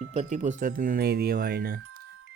ഉൽപ്പത്തി പുസ്തകത്തിൽ നിന്ന് എഴുതിയ വായന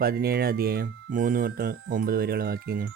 17 അധ്യായം 3 തൊട്ട് 9 വരെയുള്ള വാക്യങ്ങൾ.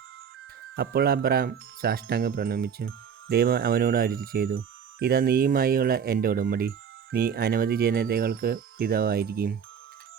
അപ്പോൾ അബ്രാം സാഷ്ടാംഗം പ്രണമിച്ചു. ദൈവം അവനോട് അരുളി ചെയ്തു, ഇതാ നീയുമായുള്ള എൻ്റെ ഉടമ്പടി. നീ അനവധി ജനതകൾക്ക് പിതാവായിരിക്കും.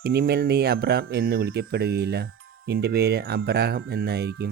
ഇനിമേൽ നീ അബ്രാം എന്ന് വിളിക്കപ്പെടുകയില്ല, നിന്റെ പേര് അബ്രാഹാം എന്നായിരിക്കും.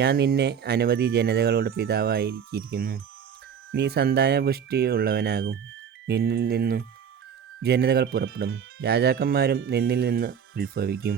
ഞാൻ നിന്നെ അനവധി ജനതകളുടെ പിതാവായിരിക്കുന്നു. നീ സന്താനപുഷ്ടിയുള്ളവനാകും. നിന്നിൽ നിന്നും ജനതകൾ പുറപ്പെടും, രാജാക്കന്മാരും നിന്നിൽ നിന്ന് ഉത്ഭവിക്കും.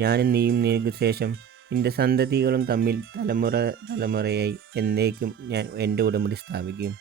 ഞാനും നീയും നിനക്ക് ശേഷം നിന്റെ സന്തതികളും തമ്മിൽ തലമുറ തലമുറയായി എന്നേക്കും ഞാൻ എൻ്റെ ഉടമ്പടി സ്ഥാപിക്കും.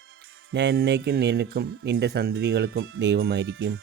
ഞാൻ എന്നേക്കും നിനക്കും നിന്റെ സന്തതികൾക്കും ദൈവമായിരിക്കും.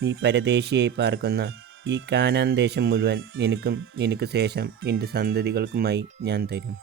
നീ പരദേശിയായി പാർക്കുന്ന ഈ കാനാൻ ദേശം മുഴുവൻ നിനക്കും നിനക്ക് ശേഷം നിന്റെ സന്തതികൾക്കുമായി ഞാൻ തരും.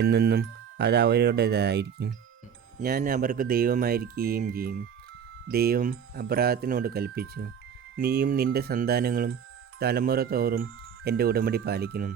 എന്നെന്നും അത് അവരുടേതായിരിക്കും. ഞാൻ അവർക്ക് ദൈവമായിരിക്കുകയും ചെയ്യും. ദൈവം അബ്രാഹത്തിനോട് കൽപ്പിച്ചു, നീയും നിന്റെ സന്താനങ്ങളും തലമുറ തോറും എൻ്റെ ഉടമ്പടി പാലിക്കണം.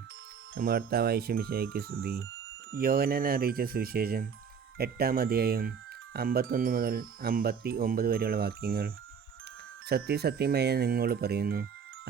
നമ്മുടെ കർത്താവായ മിശിഹായ്ക്ക് സ്തുതി. യോഹന്നാൻ അറിയിച്ച സുവിശേഷം 8-ാം അധ്യായം 51 മുതൽ 59 വരെയുള്ള വാക്യങ്ങൾ. സത്യസത്യമായി ഞാൻ നിങ്ങളോട് പറയുന്നു,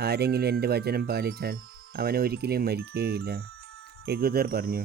ആരെങ്കിലും എൻ്റെ വചനം പാലിച്ചാൽ അവൻ ഒരിക്കലും മരിക്കുകയില്ല. യഹൂദർ പറഞ്ഞു,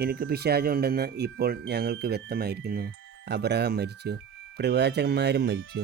നിനക്ക് പിശാചുണ്ടെന്ന് ഇപ്പോൾ ഞങ്ങൾക്ക് വ്യക്തമായിരിക്കുന്നു. അബ്രാഹാം മരിച്ചു, പ്രവാചകന്മാരും മരിച്ചു,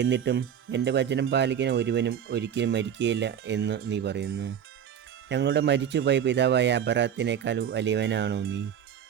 എന്നിട്ടും എൻ്റെ വചനം പാലിക്കുന്ന ഒരുവനും ഒരിക്കലും മരിക്കുകയില്ല എന്ന് നീ പറയുന്നു. ഞങ്ങളുടെ മരിച്ചുപോയ പിതാവായ അബ്രാഹത്തിനേക്കാൾ വലിയവനാണോ നീ?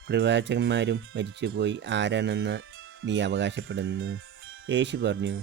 പ്രവാചകന്മാരും മരിച്ചുപോയി, ആരാണെന്ന് നീ അവകാശപ്പെടുന്നത്? യേശു പറഞ്ഞു,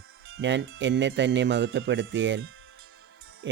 ഞാൻ എന്നെ തന്നെ മഹത്വപ്പെടുത്തിയാൽ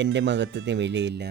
എൻ്റെ മഹത്വത്തിന് വിലയില്ല.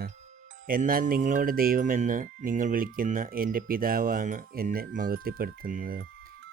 എന്നാൽ നിങ്ങളോട് ദൈവമെന്ന് നിങ്ങൾ വിളിക്കുന്ന എൻ്റെ പിതാവാണ് എന്നെ മഹത്വപ്പെടുത്തുന്നത്.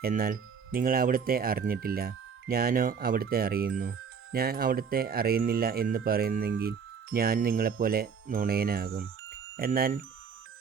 എന്നാൽ നിങ്ങൾ അവിടുത്തെ അറിഞ്ഞിട്ടില്ല, ഞാനോ അവിടുത്തെ അറിയുന്നു. ഞാൻ അവിടുത്തെ അറിയുന്നില്ല എന്ന് പറയുന്നെങ്കിൽ ഞാൻ നിങ്ങളെപ്പോലെ നുണയനാകും. എന്നാൽ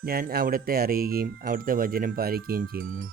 ഞാൻ അവിടുത്തെ അറിയുകയും അവിടുത്തെ വചനം പാലിക്കുകയും ചെയ്യുന്നു.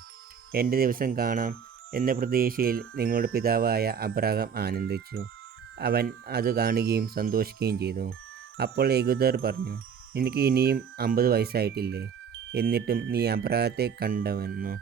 എൻ്റെ ദിവസം കാണാം എന്ന പ്രതീക്ഷയിൽ നിങ്ങളുടെ പിതാവായ അബ്രാഹാം ആനന്ദിച്ചു. അവൻ അത് കാണുകയും സന്തോഷിക്കുകയും ചെയ്തു. അപ്പോൾ യഹൂദർ പറഞ്ഞു, നിനക്ക് ഇനിയും 50 വയസ്സായിട്ടില്ലേ? എന്നിട്ടും നീ അബ്രാഹത്തെ കണ്ടവനോ?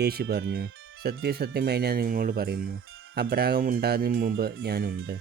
യേശു പറഞ്ഞു, സത്യസത്യമായി ഞാൻ നിങ്ങളോട് പറയുന്നു, അബ്രാഹാം ഉണ്ടാകുന്നതിന് മുമ്പ് ഞാനുണ്ട്.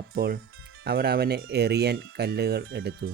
അപ്പോൾ അവർ അവനെ എറിയാൻ കല്ലുകൾ എടുത്തു.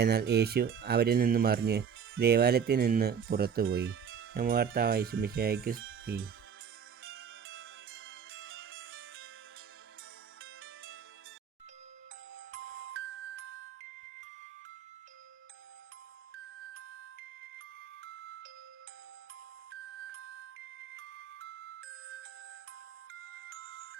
എന്നാൽ യേശു അവരിൽ നിന്ന് മറിഞ്ഞ് ദേവാലയത്തിൽ നിന്ന് പുറത്തുപോയി. നമ്മുടെ കർത്താവായ മിശിഹായ്ക്ക് സ്തുതി.